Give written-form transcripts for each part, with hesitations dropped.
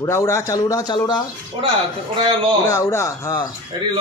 উড়া উড়া চালু উড়া চালু উড়া ওরা ওরা ল উড়া উড়া হ্যাঁ এটি ল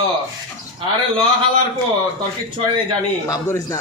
আরে ল হালার পর তোর কিচ্ছু হয় জানি বাপ ধরিস না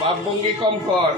বাপ ভঙ্গি কম কর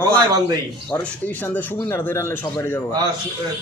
গলায় বান্ধেই আর এই সন্ধ্যে সুমিন না ধরে আনলে সব বেড়ে যাবো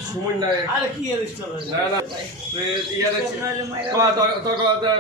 সুমন নাই না না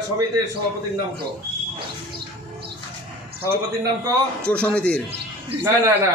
সমিতির সভাপতির নাম কো সভাপতির নাম কো চোর সমিতির না না না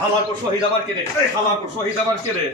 হালার পর শহীদ আবার কেড়ে হালার পর শহীদ আবার কেড়ে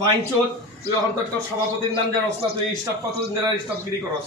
বাইনচোদ তুই এখন তো তোর সভাপতির নাম জানোস না তুই স্টাফ কতদিন ধরে স্টাফগিরি করস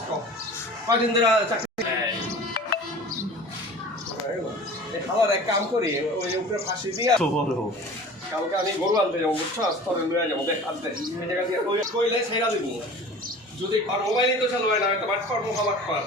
কদিন ধরে চাকরি হালার এক কাম করি ওই উপরে ফাঁসি দিয়া কালকে আমি গরু আনতে যাবো বুঝছো স্তরে লুয়ে যাবো দেখ আনতে এই জায়গা দিয়ে কইলে সেরা দিব যদি মোবাইলই তো চালু হয় না একটা বাট পার মোবাইল পার